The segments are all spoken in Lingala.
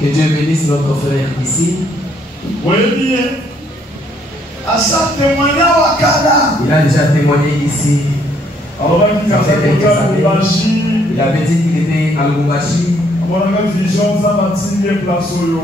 Que Dieu bénisse notre frère ici. Il a déjà témoigné ici. Il avait dit qu'il était à Lubumbashi.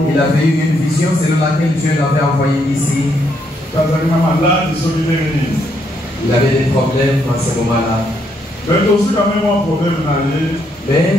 Il avait eu une vision selon laquelle Dieu l'avait envoyé ici. Il avait des problèmes dans ce moment-là. Mais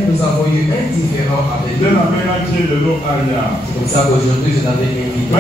nous avons eu un différent avec lui. C'est comme ça qu'aujourd'hui je l'avais invité.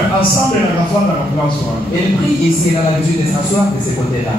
Il prie ici, il a l'habitude de s'asseoir de ce côté-là.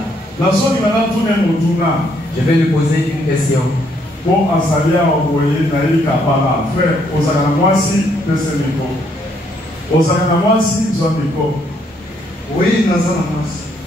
Je vais lui poser une question. Oui,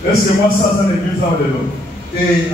est-ce que moi ça dans l'église là de l'eau? Et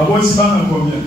Aboti dans combien?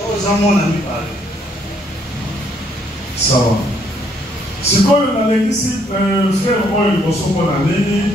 Oh, ça mon ami parle. Ça va.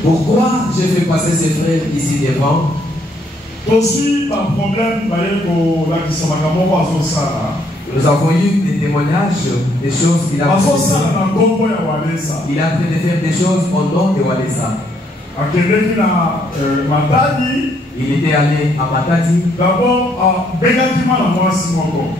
Pourquoi je fais passer ces frères ici devant? Nous avons eu des témoignages, des choses qu'il a fait. Il a train de faire des choses au nom de Walesa. Il était allé à Matadi.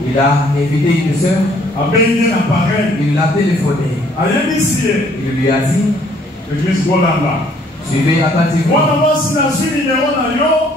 Il a invité une soeur. Il l'a téléphoné. Il lui a dit, suivez attentivement.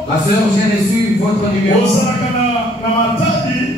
La soeur, j'ai reçu votre numéro.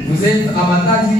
Vous êtes à Matadi.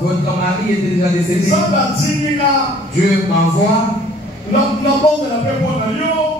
Votre mari est déjà décédé. Dieu m'envoie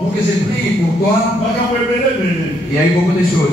pour que je prie pour toi. Il y a eu beaucoup de choses.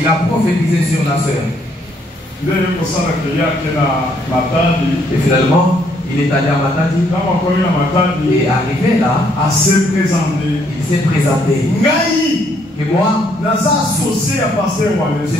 Il a prophétisé sur la soeur. Et finalement, il est allé à Matadi. Et arrivé là, il s'est présenté. Et moi, je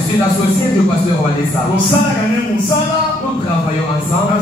suis l'associé du pasteur Walesa. Nous travaillons ensemble.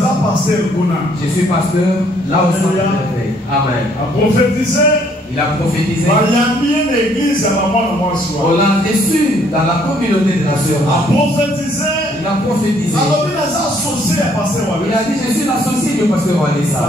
Je suis pasteur là au centre de l'éveil. Amen. Il a prophétisé. On l'a reçu dans la communauté de la sœur. Il a prophétisé. Il a dit, je suis l'associé du pasteur Walesa.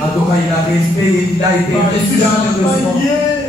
En tout cas, il a resté, il a été reçu chaleureusement.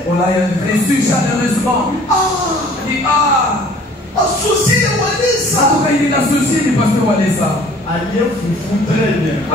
On l'a reçu chaleureusement. Il dit, associé Walesa. En tout cas, il est l'associé du pasteur Walesa. En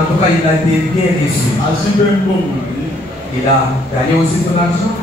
tout cas, il a été bien reçu. Il a gagné aussi son argent.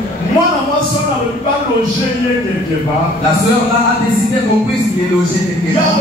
La soeur là a décidé qu'on puisse les loger quelque part.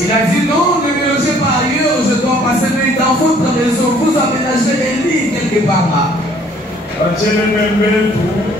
Il a dit non, ne me logez pas ailleurs, je dois passer nuit dans votre maison. Vous aménagez un lit quelque part là.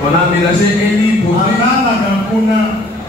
On a aménagé un lit pour lui.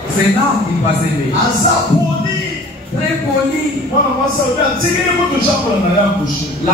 C'est là qu'il passait nuit. Très poli. La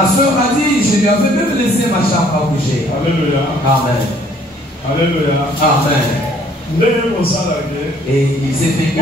soeur a dit, je lui avais même laissé ma chambre à coucher. Alléluia. Amen. Alléluia. Amen. Et il s'est fait que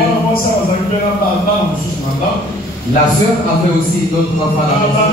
la soeur avait aussi d'autres enfants à la maison,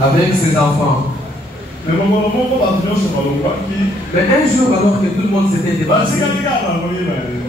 avec ses enfants. Mais un jour, alors que tout le monde s'était débattu,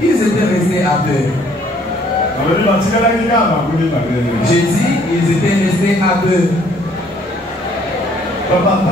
ils étaient restés à deux. J'ai dit, ils étaient restés à deux. Je demande à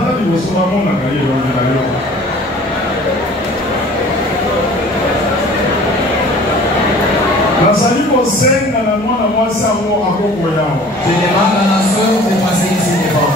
la soeur de passer ici devant.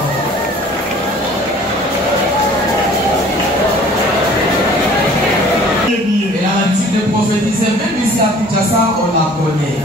Elle a l'habitude de prophétiser, même ici à Kinshasa, on la connaît.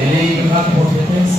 Elle est une grande prophétesse.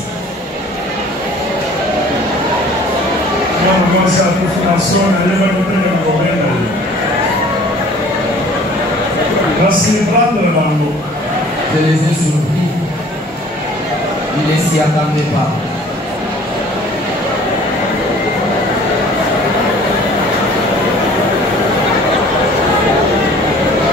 Je les ai surpris. Ils ne s'y attendaient pas.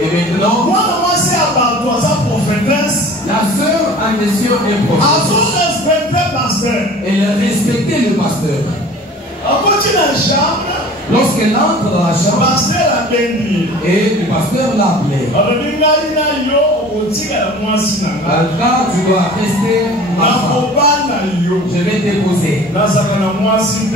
Et maintenant, maintenant, la sœur en question est prophète. Elle a respecté le pasteur. Lorsqu'elle entre dans la chambre, et le pasteur l'a appelé. Là, tu dois rester ma femme. Je vais déposer. Je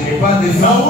n'ai pas de femme.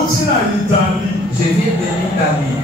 Je viens de l'Italie.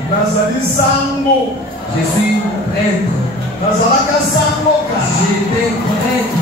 Je suis prêtre. J'étais prêtre.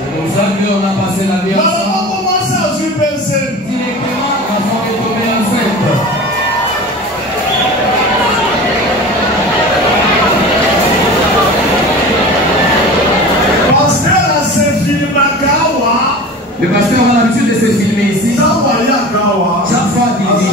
C'est comme ça qu'on a passé la vie ensemble. Directement, la femme est tombée enceinte. Le pasteur a l'habitude de se filmer ici. Chaque fois qu'il dit,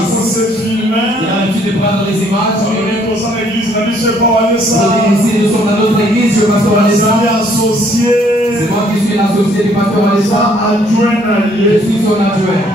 il a l'habitude de prendre les images. Ici, nous sommes dans notre église, le pasteur Alessa. C'est moi qui suis l'associé du pasteur Alessa. Je suis son adjoint.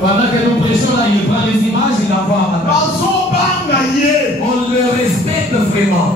Pendant que nous prêchons là, il prend les images, il envoie à ma table. On le respecte vraiment.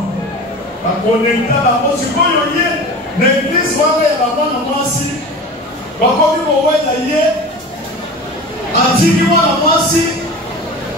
L'église va aller à la mwasi, bakomi mowela ye, atiki mwana mwasi,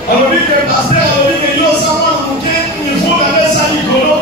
alobi ke pasteur alobi ke yo sa mwana muke niveau na lesa likolo,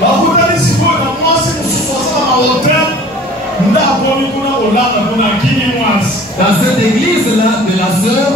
bakutani sikoyo na mwasi mususu asala na hotel, nda akomi kuna olanda kuna kini mwasi. Dans cette église-là de la sœur,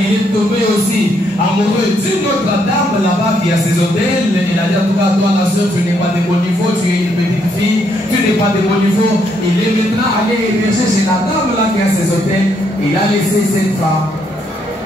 il est tombé aussi amoureux d'une autre dame là-bas qui a ses hôtels. Il a dit en tout cas, toi la sœur, tu n'es pas de bon niveau, tu es une petite fille, tu n'es pas de bon niveau. Il est maintenant allé héberger chez la dame là qui a ses hôtels. Il a laissé cette femme.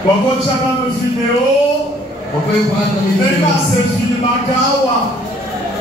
On peut prendre les vidéos.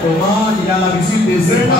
Comment il a l'habitude de se faire.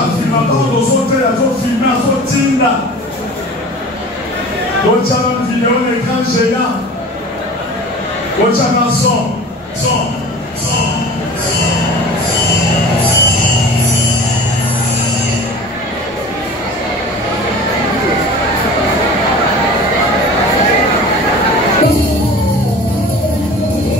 Watch out vidéo l'écran géant. Watch out son.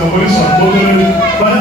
La police a donné pas un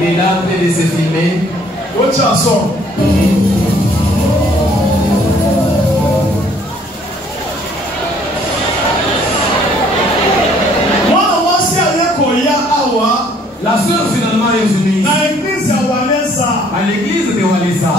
il est là en train de se filmer. La sœur finalement est venue à l'église de Walesa.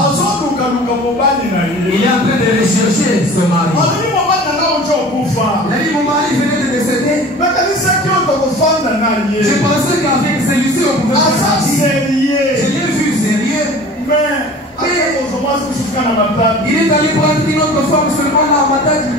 Il est en train de rechercher ce mari. Il a dit mon mari venait de décéder. Je pensais qu'avec celui-ci on pouvait faire partie. Je l'ai vu sérieux. Mais il est allé prendre une autre femme seulement là à Matadi.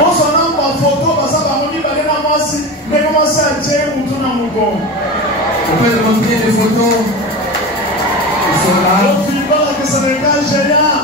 On s'en a en photo parce que mais comment ça tient ou tout dans mon corps? On peut montrer les photos. Ils sont là. Que ça n'est pas géant.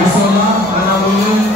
Ils sont là, en amoureux.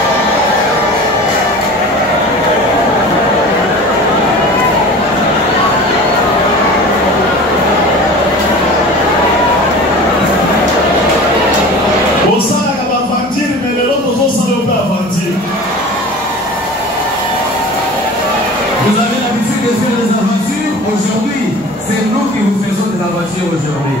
Vous avez l'habitude de faire des aventures aujourd'hui. C'est nous qui vous faisons des aventures aujourd'hui.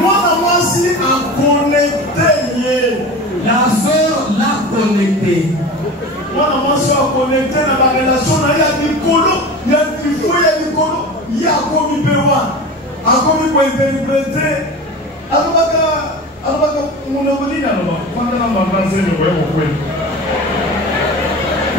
Moi, si à connecter. La sœur l'a connecté. Moi, si à connecter dans la relation, il y a du colo, il y a du fou, il y a du colo, il y a comme il peut voir. À comme il peut interpréter. Alors,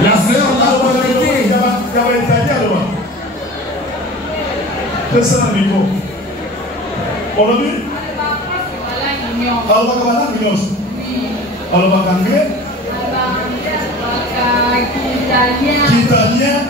la sœur l'a connecté. C'est ça, Nico. On a vu? Alors, on va Italien.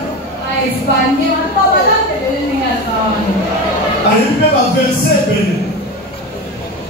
Espagnol.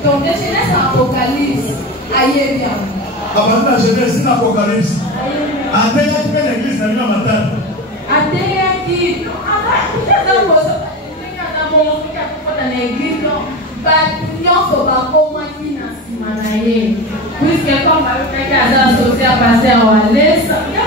Donc, de Genèse à Apocalypse, aïe bien. Avant la Genèse, c'est l'Apocalypse. Adéa qui fait l'église, c'est la matin. Adéa qui. Puisque comme quelqu'un a associé à passer à Wallace, il y a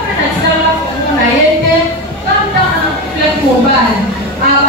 un combat. Alors, on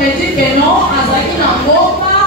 me dit que non, à ce qui n'en vaut pas,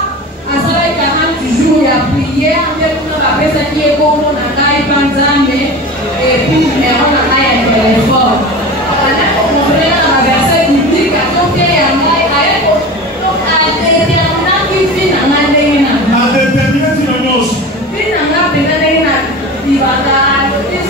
à ce qui a 40 jours, il y a prié, on a fait ce qui est bon, on a gagné plein d'âmes, et puis, mais on a gagné un téléphone. Alors, on me dit dans la verset biblique, à tout cas, il y a un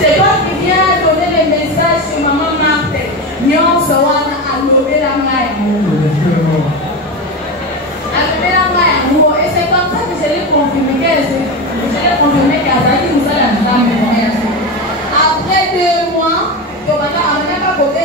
c'est toi qui viens donner les messages sur maman Marthe. Nyon Sawana a levé la main. Et c'est comme ça que je l'ai confirmé. Qu'Azali nous a la femme. Après 2 mois, tu vas amener pas côté.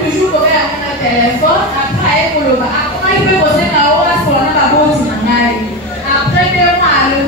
Toujours un téléphone, après il peut poser la hora pour la bourse. Après 2 mois, je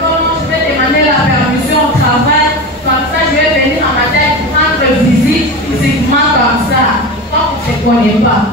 vais demander la permission au travail. Comme ça, je vais venir en matin pour rendre visite physiquement comme ça. Quand on ne se connaît pas.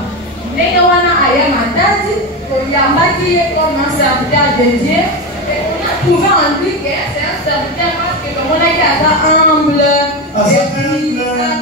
Mais on a ma tête, il y a qui est comme un serviteur de Dieu. Et on a trouvé en lui que c'est un serviteur parce que comme on a été humble,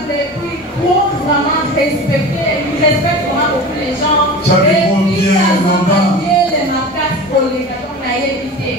et puis pour vraiment respecter, il respecte vraiment beaucoup les gens. Et puis il a accompagné les marquages pour les gâteaux qu'on a évité.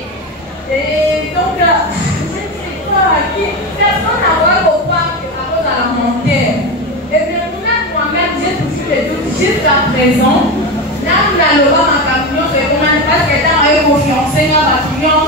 Et donc, je ne sais pas qui, personne n'a vu au parc à cause de la montée. Et bien, moi-même, j'ai toujours les doutes jusqu'à présent. Là, on a le droit à ma camion, c'est comment parce que dans un confiance, il y a ma camion.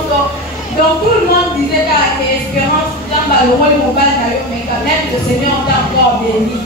Donc, tout le monde disait qu'il y a espérance dans le rôle mobile, mais quand même, le Seigneur t'a encore béni.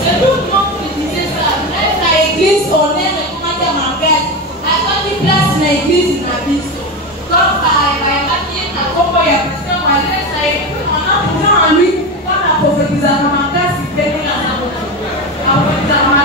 C'est tout le monde qui disait ça. Même à l'église, on est recommandé à ma fête. À quand il place l'église, il a visto. Comme à l'église, il a compris, il a passé en Wallace, on a trouvé en lui, comme la prophétisation de ma fête, il fait nous la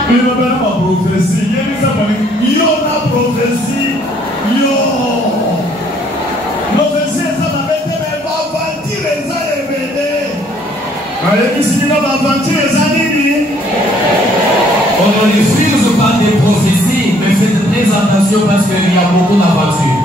il ne peut pas prophétie. Il y a la prophétie. Prophétie, ça m'a fait mais va bâtir les années. Allez, ici, on va bâtir les années. On ne refuse pas des prophéties, mais faites très attention parce qu'il y a beaucoup d'aventures.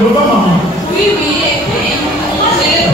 Le pas maman. Oui, moi j'ai le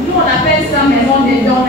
nous on appelle ça maison des dons.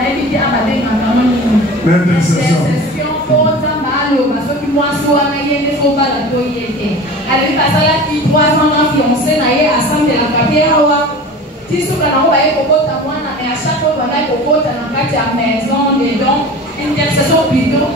Intercession plutôt.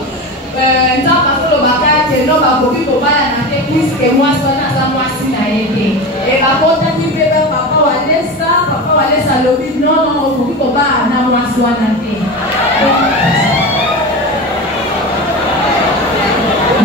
Tant parce que le bagage est non, bah, beaucoup de balles n'a fait plus que moi, soit dans sa moitié n'a été. Et par contre, tu peux faire papa ou aller ça, papa ou aller ça, le but, non, non, beaucoup de balles n'a moi, soit n'a été.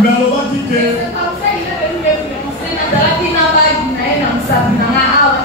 Mais alors, va quitter. C'est comme ça, il est venu me financer, n'a pas dit n'a pas dit n'a rien dans sa vie.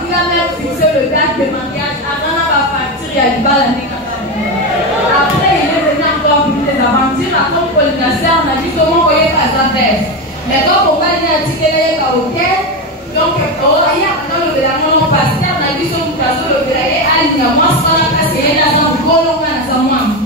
Il a même fixé le date de mariage, avant n'a pas partir, il y a du bal à n'est pas. Après, il est venu encore vivre des aventures. Comme pour le cancer, on a dit comment on voyait pas sa tête. Mais quand on va dire à Tikele Kaoke, donc, il y a un le verano pasteur, on a dit son caso le verano, alignement, soit la place, il y a un gros dans sa main.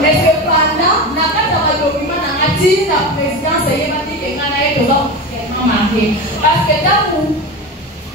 Mais cependant, on n'a pas de document, on a dit la présidence, il y a dit que quand on a été vraiment marqué. Parce que dans où,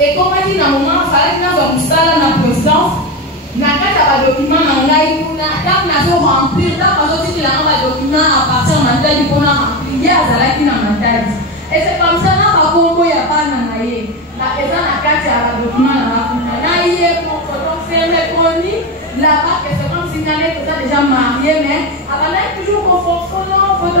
et comme on a dit dans le moment, il fallait que nous avons la présidence. Nakata document nangai kuna tam na so remplir tam na so tiki la document à partir de pour remplir ya zalaki na mandadi et c'est comme ça na ba kombo ya bana na ye la eza na kati ya document na kuna na ye pour donc c'est reconnu là-bas que c'est comme si n'allait tout ça déjà marié mais avant toujours qu'on fonctionne photo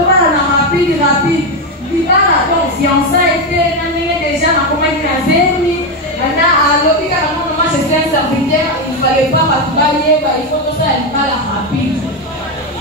na rapide biba fiançailles était déjà dans comment il a zémi. Maintenant, à l'hôpital, moi je suis un serviteur, il ne fallait pas m'attraper, il faut que ça aille pas la rapide.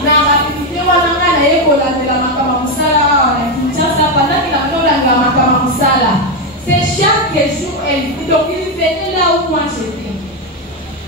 Na rapidité, on a gagné pour la Makamasala, pendant qu'il a fait la Makamasala. C'est chaque jour, donc il venait là où moi j'étais.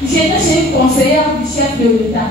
J'étais chez une conseillère du chef de l'État.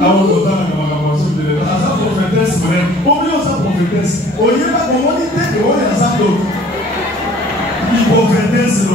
Ah, on entend la Makamasala de l'État. À sa prophétesse, oublions sa prophétesse. Au lieu de la communauté, on est à sa d'autre. Il prophétesse, le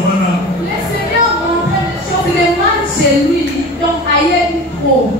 Seigneur montrait les choses, il demande chez lui, donc ailleurs trop.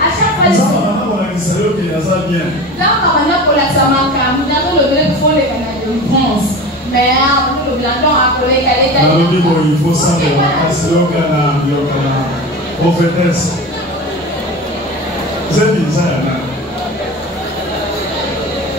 À chaque fois, là, on a pour la Samaka, nous avons le blé pour les Canadiens de France. Mais le blanc a collé qu'elle est allée. Il faut savoir, c'est le prophétesse. C'est bizarre.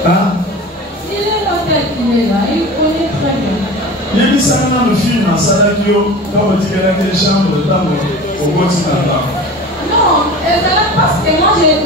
Hein? Il est dans tel qu'il est là, il connaît très bien. Il y a mis ça dans le film, à Salakio, quand on dit qu'il y a des chambres de table au quotidien. Non, parce que moi, j'ai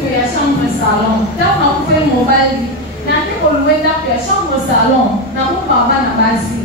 fait la chambre salon. Quand on fait mon mobile, on a fait la chambre salon. On a fait la base.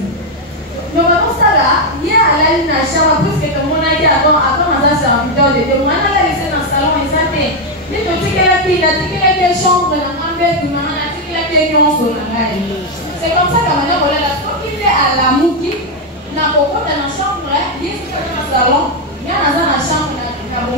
Donc, ça là, il y a la chambre, plus que mon aïe avant, on a serviteur de on a laissé dans le salon et ça fait. Il y a des chambres dans un bel humain, il y a des gens sur la raille. C'est comme ça que maintenant, on a la fois qu'il est à la mouki, on a beaucoup dans la chambre, il y a dans le salon. Il y a dans la chambre, il y a tout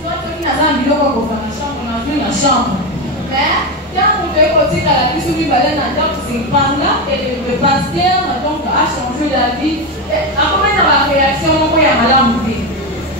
ça, il y a dans la chambre. Mais quand on est côté à la puce du balai, on a c'est pas là, et le pasteur a changé la vie. À combien de la réaction, moi, il y a madame Mouté.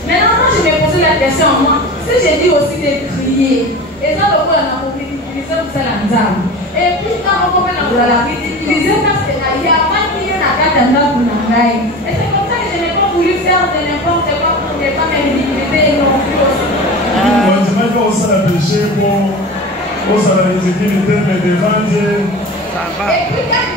Maintenant, je vais poser la question, moi, si j'ai dit aussi de crier, et ça, le rôle, on a compris d'utiliser pour ça la dame. Et puis, quand on commence à la utiliser, parce qu'il y a pas de la carte d'un homme pour la raille. Et c'est comme ça que je n'ai pas voulu faire de n'importe quoi pour ne pas m'individuer non plus aussi. On ne dit pas ça la péché pour ça la visibilité, mais devant Dieu. Et puis, quand il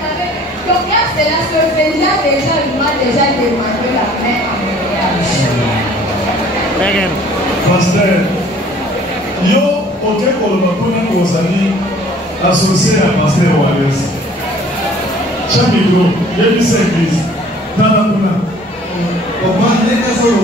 m'avait donc là, c'est là que déjà, il m'a déjà demandé la main en mariage. Pasteur, yo, ok, pour le matin, vous allez associer à Pasteur Wallace. Chaque micro, il y a une église. Dans la Puna. Pourquoi n'est pas solo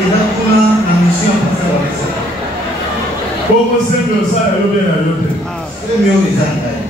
et là, on a une mission à Pasteur Wallace. Pourquoi c'est que ça a été à l'autre? C'est mieux les années.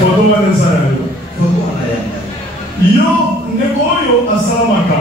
Photo à l'Israël. Photo à l'Israël. Yo, Negoyo à Salamaka.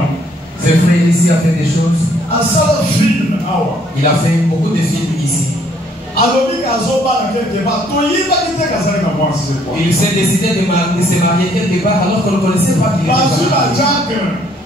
Ce frère ici a fait des choses. À Salam film, il a fait beaucoup de films ici. Il s'est décidé de se marier quelque part alors qu'on ne connaissait pas qu'il était marié.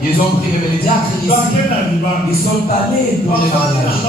Ils ont pris le diacre ici. Ils sont allés dans les mariages.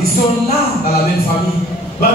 Ils sont là dans la même famille. On a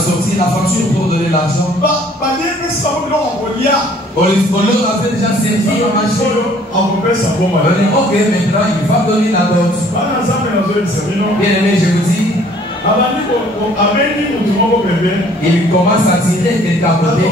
sorti la facture pour donner l'argent. On leur avait déjà servi à manger. On dit ok, maintenant il va donner la dot. Bien aimé, je vous dis, il commence à tirer quelqu'un à côté.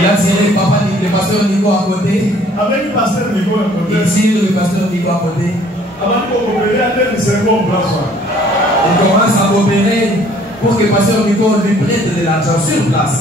Il a tiré papa, le pasteur Nico à côté. Il tire le pasteur Nico à côté. Il commence à coopérer pour que le pasteur Nico lui prête de l'argent sur place.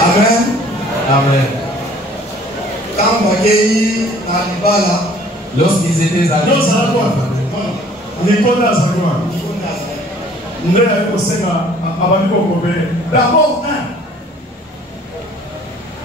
Amen. Amen. Quand Bagay Alibala, lorsqu'ils étaient à d'abord,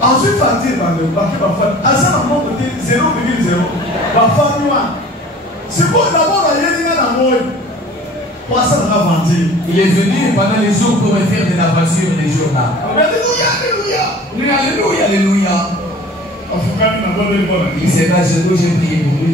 ensuite, c'est pour d'abord il est venu pendant les jours pour me faire de l'aventure les jours-là. Alléluia, alléluia, alléluia. Il s'est à genoux, j'ai prié pour lui.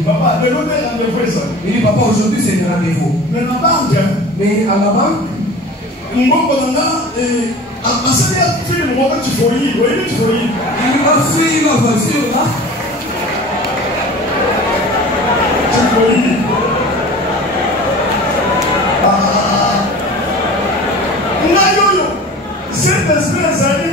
Il dit, papa, aujourd'hui c'est le rendez-vous. Mais à la banque, il m'a fait ma voiture là.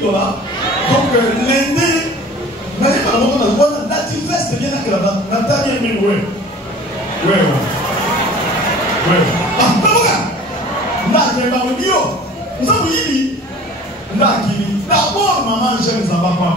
$1000. Donc, l'année, la diveste bien à la Nathalie et ouais. Ah, d'abord, maman, j'aime ça va pas.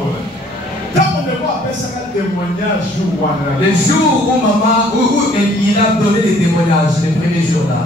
Les jours où maman, où il a donné des témoignages, les premiers jours là.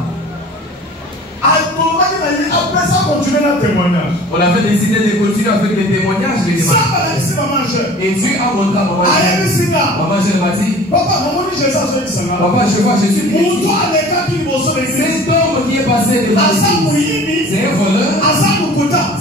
Après ça, continuer le témoignage. On avait décidé de continuer avec les témoignages. Et Dieu a montré à maman. Maman, je m'a dit. Papa, je vois Jésus. Cet homme qui est passé devant l'église, c'est un voleur,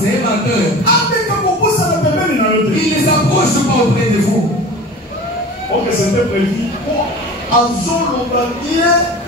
c'est un menteur. Il ne s'approche pas auprès de vous. Ok, c'était prévu.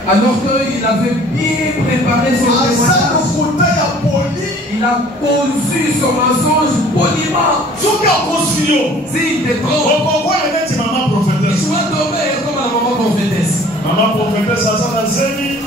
Alors qu'il avait bien préparé son témoignage, il a conçu son mensonge poliment. S'il te trompe, il doit tomber comme la maman prophétesse. Maman prophétesse,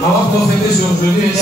maman prophétesse aujourd'hui, elle est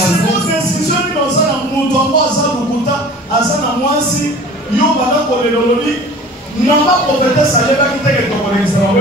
Maman prophétesse a levé qui était ton connaissance.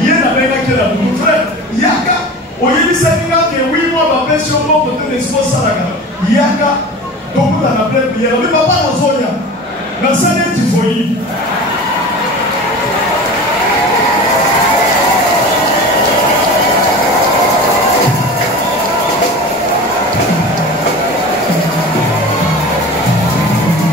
Il y a un qui est là pour mon frère. Yaka, au lieu de ça, que oui, moi, ma passion, moi, peut-être les choses ça là. Yaka, donc on a appelé prière. Mais papa, on s'en vient. Dans ça, il faut y.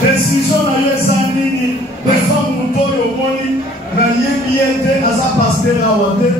Décision na yesa nini personne mutoyo moni na yebi ete aza pasteur awate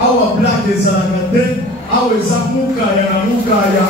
awa black ezalaka aweza mukaya na mukaya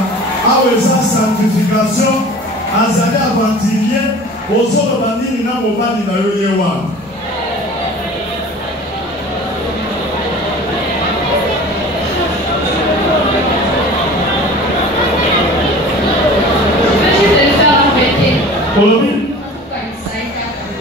aweza sanctification azali avantilier ozoloba nini na mobali na yo ye wana.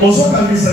On s'en calme ça.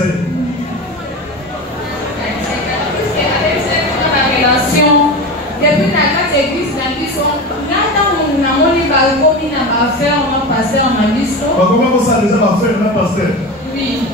Depuis la carte église, la mission, là où on a mon balcon, on a fait, on a passé, on a vu ça. Comment ça déjà va faire, on a passé? Oui.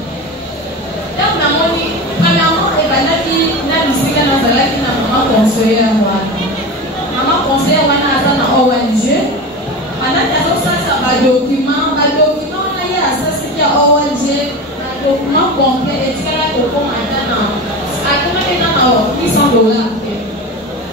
Là on a mon premièrement, et bien là qui n'a pas de dans la qui n'a pas conseillère. Maman conseillère, on a dans ONG. On a dans ça, document, on a eu à ça, c'est qu'il y a ONG. Document complet et tu as le document maintenant. À tout moment, ils sont $100.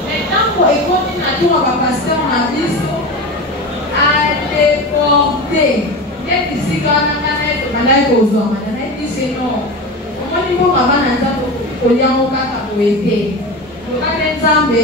Maintenant, pour écouter, on va passer en avis à déporter. Dès ici, quand on a aux hommes, on a dit c'est non. Comment il faut qu'on y a un cas pour aider? On a un exemple,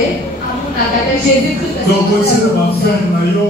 on a Jésus-Christ. Donc, c'est le faire, Nayo.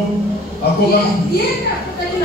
À quoi? Il y a plus que moi,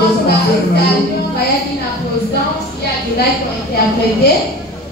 on a dit la présidence, il y a des gars qui ont été arrêtés.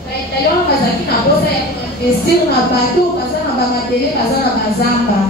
L'Italien, on a dit la bosse, investir dans le bateau, parce qu'on a battu, parce qu'on a bazamba.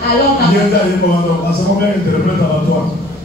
Alors, on a dit. Il y a des interprètes à toi.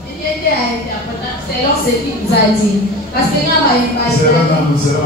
Il y a des interprètes, selon ce qu'il nous a dit. Parce que là, on a c'est là,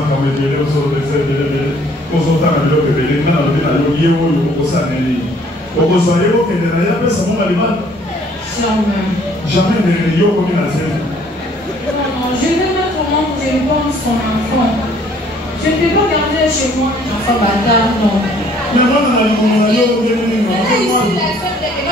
comme il y a des choses de faire, consultant à l'eau, que les gens ont dit à l'eau, il y a eu au sein de l'île. Donc, vous soyez au Canada, il y a personne qui a jamais de Rio comme il a fait. Non, je ne vais pas comment je pense son enfant. Je ne peux pas garder chez moi un enfant bâtard, non. Mais moi, on a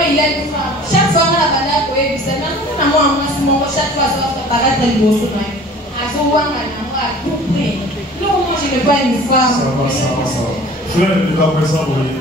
il a une femme. Chaque fois, on a balade pour lui. C'est maintenant, moi, chaque fois, on va paraître le bosso. À ce moment-là, à tout près. Non, moi, je n'ai pas une femme. Ça va. Frère, il va faire ça pour lui.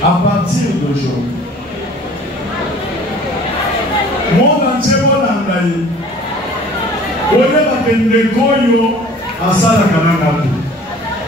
À partir d'aujourd'hui, mon entier, mon engagé.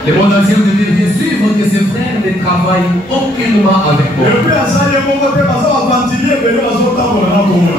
Le monde entier devait bien suivre que ses frères ne travaillent aucunement avec moi.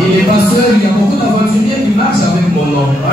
Et les pasteurs, il y a beaucoup d'aventuriers qui marchent avec mon nom. On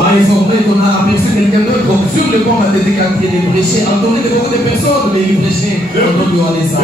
a informé qu'on a aperçu quelqu'un d'autre sur le pont de décanter des prêchés, entouré de beaucoup de personnes, mais il prêchait au nom de Wanessa.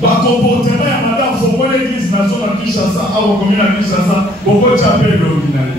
Comportement ya madame Fongo l'église nationale Kinshasa, à la commune à Kinshasa, beaucoup de chapelles originales.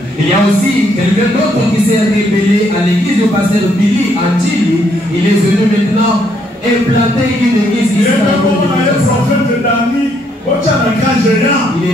autre qui s'est rébellé à l'église du pasteur Billy Angili, il est venu maintenant implanter une église ici. Il est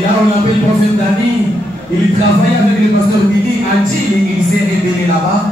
là, on l'appelle prophète Dani. Il travaille avec le pasteur Billy Angili, il s'est rébellé là-bas.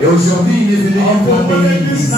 Et aujourd'hui, il est venu implanter une église.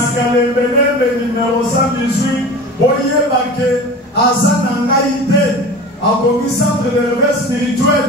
Comme centre de réveil spirituel,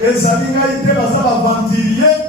et ça dit qu'il y a des ventiliers,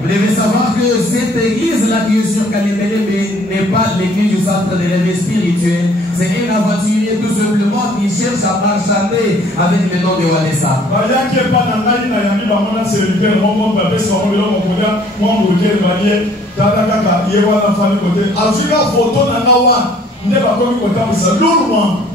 vous devez savoir que cette église-là qui est sur Kalembele n'est pas l'église du centre de réveil spirituel. C'est un aventurier tout simplement qui cherche à marchander avec le nom de Walesa.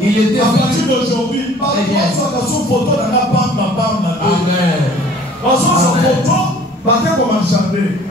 Il était à partir d'aujourd'hui,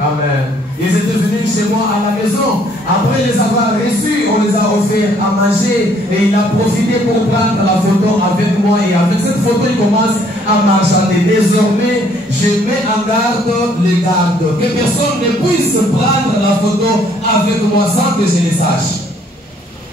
Amen. Ils étaient venus chez moi à la maison. Après les avoir reçus, on les a offert à manger. Et il a profité pour prendre la photo avec moi. Et avec cette photo, il commence à marchander. Désormais, je mets en garde les gardes. Que personne ne puisse prendre la photo avec moi sans que je le sache.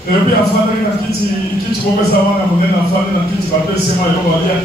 Et puis, enfin, kiti komesa wana monena afane na kiti bapesi moi yo balia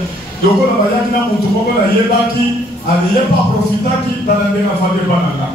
lokola bayaki na mutu moko na yebaki aliyepa profitaki dans la ndenge afane bananga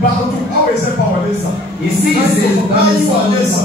partout ah oui c'est pas Walesa ici c'est pas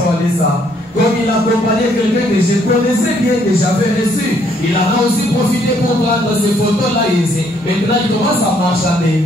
Walesa. Comme il accompagnait quelqu'un que je connaissais bien, que j'avais reçu, il en a aussi profité pour prendre ces photos là ici. Maintenant il commence à marchander.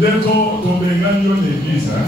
Leto tombengani yo l'église hein.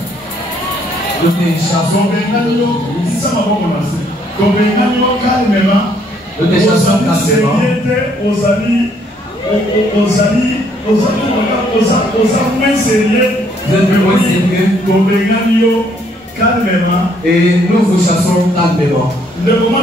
Et nous vous chassons calmement. Le moment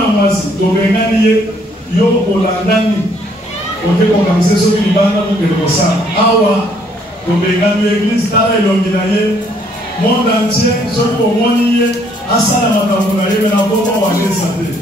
monde entier,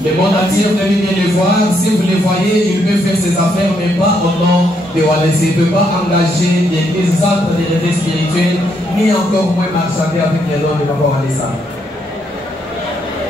le monde entier peut venir les voir. Si vous les voyez, il peut faire ses affaires, mais pas au nom de Walesa. Il ne peut pas engager des centres de réveil spirituel, ni encore moins marchander avec les dons de Papa Walesa.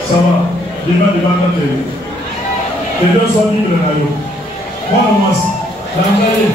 Ça va, devant les deux sont libres là. Moi, l'engagé.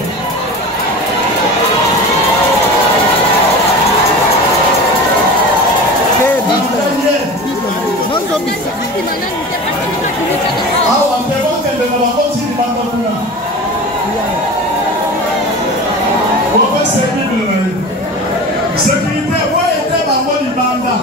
Sécurité, moi était ma bonne banda.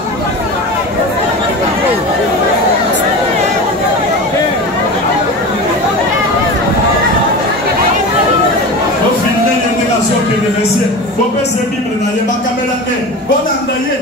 Au final, l'intégration que le messieurs, vous pouvez se vivre dans les caméras. Bon, endaillé.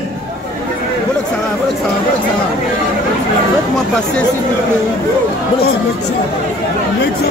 Faites-moi passer s'il vous plaît.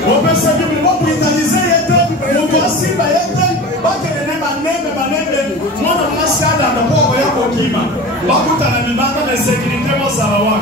On peut se dire, on peut brutaliser, on doit s'y bailler. Pas que les nègres, moi, on a ça dans le port, on y a Kima. Pas tout à la demande de sécurité, moi, ça va voir.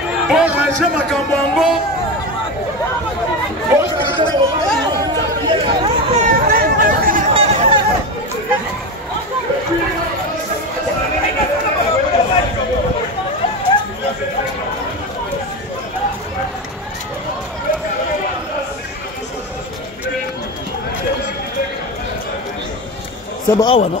C'est bon, ah ouais, non?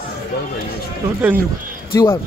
Tiwa.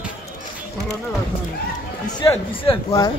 Diciel. Ouais.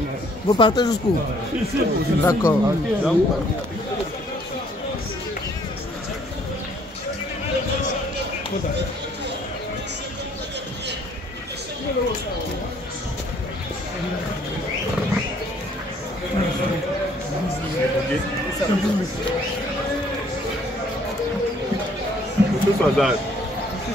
Vous partez jusqu'où? D'accord.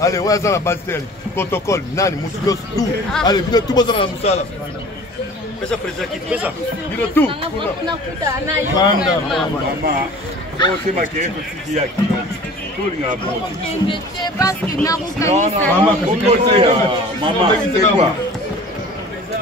Allez, ouais, ça la base telle. Protocole, nani, musculos, tout. Allez, tout le monde dans la moussala. Fais ça, président, fais ça. Dis-le tout. C'est ma qui est petit qui maman, c'est quoi?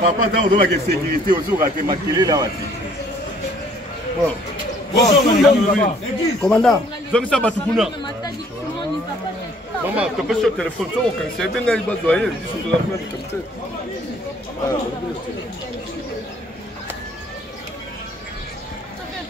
Papa, dans le sécurité, au jour, tu m'as killé là. Commandant. Maman, tu peux sur le téléphone, tu as c'est bien là, il va doyer, il dit sur la fenêtre comme ça.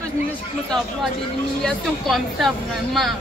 Je peux avoir des humiliations comme ça, vraiment.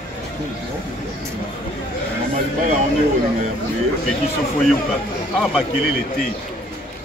Maman, on est au Lingayaboué, et qui sont foyés au cas. Ah, ma quelle est l'été?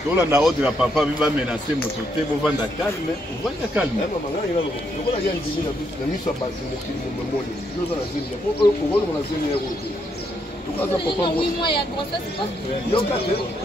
Donc là, on a ordre à papa, il va menacer mon côté, on va calme, on va calme. Maman, il va y avoir une mise à base, on va oui, moi, il y a grossesse, c'est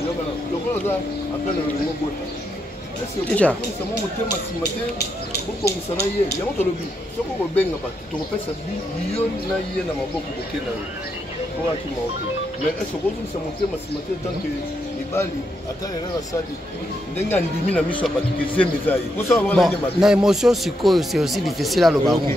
la émotion, c'est aussi difficile à le baron.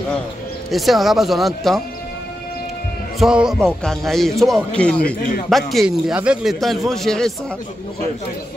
Et c'est un rabat dans un temps. Soit avec le temps, ils vont gérer ça.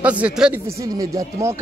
Parce que c'est très difficile immédiatement.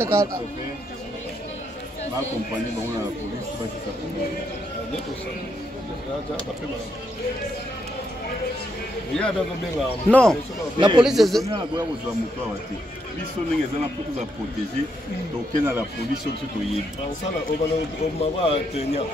Non, la police est...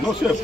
Non, chef.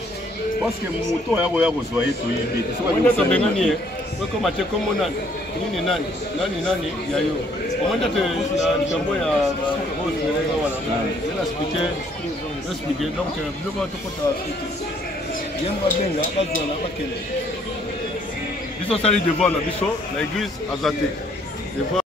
Parce que mon moto a rejoint tout l'église